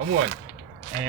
Omuony.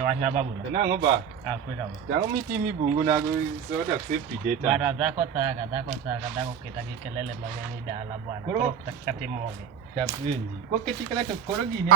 Wachna babu. Nang'o ba? Kweka ba. Jango mitimi bungu nago soda safety data. Bwana dhako dhako kita gi kelele mang'eny dala bwana. Koro katimoge. Tapenji. Ko ketikala to koro gini.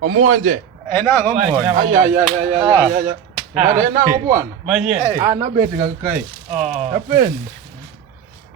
Omuonje. Nang'o muony? Ay. Bade nang'o bwana? Manyien. An abet ga kae. Oh. Tapenji.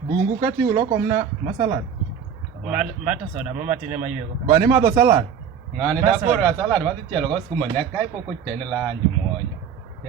Bungu kati uloko mna masalad. Mata soda mama tine mayego. Bani madho salad. Ng'ani da koro salad madhi tielo go skuma nyaka poko chene lanji muonyo.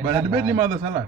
Bana dibet ni madho salad.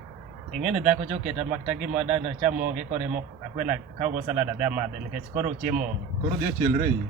Ing'eni dhako choketa makta gima danda chamonge kore mo akwena kawo salad adha madhe nikech koro chiemo onge. Koro dhi achielre yi.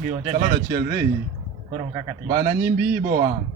Gi hotel. Salad achielre yi. Koro kaka tim. Bana nyimbi bo wang'.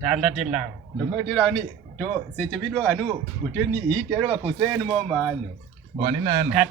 Tanda tim nang'o? Dongo tirani to seche bidwa anu uteni itero ga kosen mo manyo. Bani neno. Kat.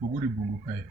Buguri bungu kae.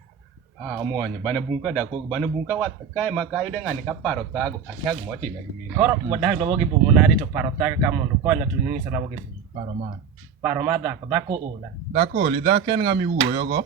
Omuonyo bana bunga dako bana bunga wat kae makayude ng'ani ka paro thago akiag motime gi mine. Koro wadak do wogi bungu nari to paro thaka ka mondo konya to ning'isa na wogi bungu. Paro man. Paro ma dhako ola. Dhako oli, dhako en ng'ama iwuoyogo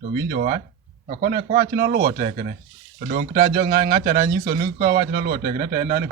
to winjo wach. Okone ka wach noluwo tekne. To dong kata jo ng'acha na nyiso ni ka wach noluwo tekne to en nani.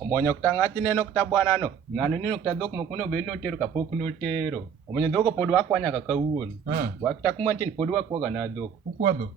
Omuonyo kta ng'ati neno kta bwana no. Ng'ano neno kta dhok moko no bed notero kapok notero. Omuonyo dhoko pod wakwanya kaka kawuono. Wakta kuma tin pod wakwaga na dhok. Ukwadho.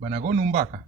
Bana gonu mbaka.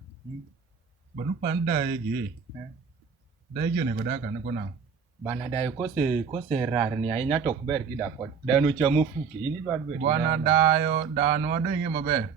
Banu pan daye gi. Daye gi onego dak an go nang'o. Bana dayo kose rar ni ahinya to ok ber kidak kod. Dayo no chamo fuke. In idwar bet. Bwana dayo, danwa donge maber.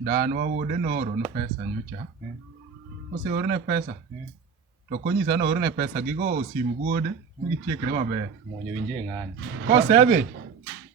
Danwa wuode nooro ne pesa nyocha. Kose orne pesa. To konyisa no orne pesa gigo osim wuode gitiekre maber. Muonyo winje ng'ani. Kose dhi.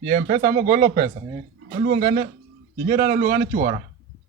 Ye pesa mogolo pesa. Oluongane ing'era no luongane chuora.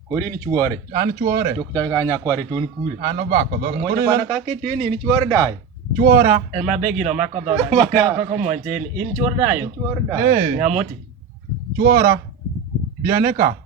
Kori ni chuore. An chuore. To kta ga nyakware ton kure. An obako dhoga. Muonyo bana kake tini ni chuor dayo. Chuora. Ema begino mako dhoga. Kaka moncheni. In chuor dayo. Chuor dayo. Ng'amoti. Chuora. Biane ka.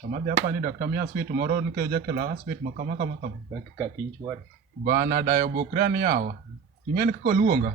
Kama dhi apani dakta miya sweet moro nikech jakelo sweet makama. Kaka kin chuore. Bana dayo bokre an yawa. Ing'eni kaka oluonga.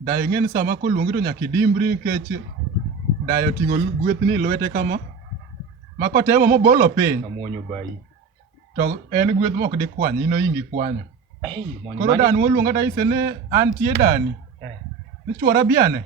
Dayo ing'eni sama koluongi to nyaka idimbri nikech dayo ting'o gwethni lwete kama. Makotemo mobolo piny. Muonyo bai. To en gweth mok di kwany, ino ingi kwanyo. Muonyo. Koro dani oluonga daise ne antie dani. Ni chuora biane.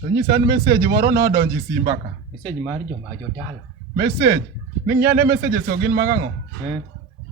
To nyisa ni message moro nodonjo simba ka. Message mar joma jodala. Message. Ni ng'ane messages so gin magang'o.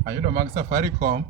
Ayudo mag Safaricom.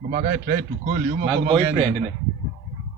Mag I try to call you. Mag boyfriend ne.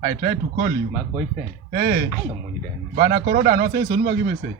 I try to call you. Mag boyfriend. Ayo muonyo dani. Bana koro dani wasenyiso ni magi message.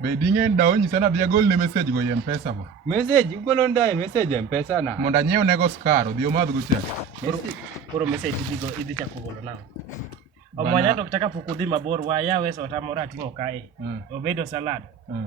Be ding'en dawo nyisa na dhia gol ne message go ye mpesa mo. Message ugolo ndaye message mpesa na. Monda nyiew nego skaro dhi omadh go chak. Koro message idhi chako golo nang'o? Omuonyo to kutaka pukudhi mabor wayawe sota moro ating'o kae. Obedo salad.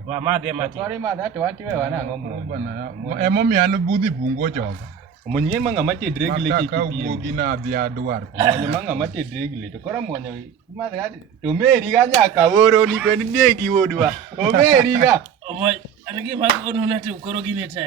Wa madhe mati. Twari madhe to watiwe wanang'o muonyo. Bana emomiyo an budhi bungo joga. Omuonyo ng'en mang'ama tedre gi leki ka wuogi na dhi adwar. Omuonyo mang'ama tedre gi le to koro muonyo madhe ati to meri ga nyaka oro ni bende negi wodwa. Omeri ga. Omuonyo an gima konuna to koro gine te.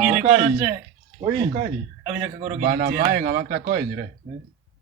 Gine koro te. Oi kai. Awinya ka koro gine te. Bana mae ng'ama kata kohinyre.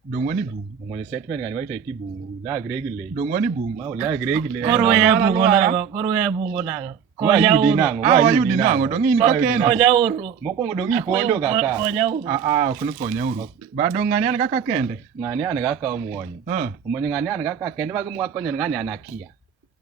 Dongwa ni bungu. Omuonyo statement ng'ani waito iti bungu. Lagre gi le. Dongwa ni bungu. Ma lagre gi le. Koro ya bungo nang'o? Koro ya bungo nang'o? Konya uru. Wayudi nang'o? Dong in ka kende. Konya uru. Mokwongo dong ipondo kaka. Konya uru. Ok ni konya uru. Ba dong ng'ani an kaka kende. Ng'ani an kaka omuonyo. Omuonyo ng'ani an kaka kende magi mwakonyo ng'ani an akia.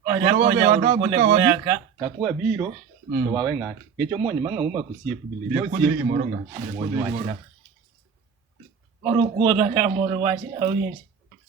Konya uru kone goya ka. Kakwa biro to wawe ng'ati. Kech omuonyo mang'amu mako siep gi le. Bi kodhi gimoro ka. Omuonyo wachna. Koro kuodha ka moro wachna winji.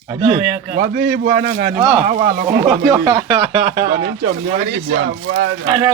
Adiek. Wadhi bwana ng'ani ma awalo ko. Bana incham nyangi bwana. Ana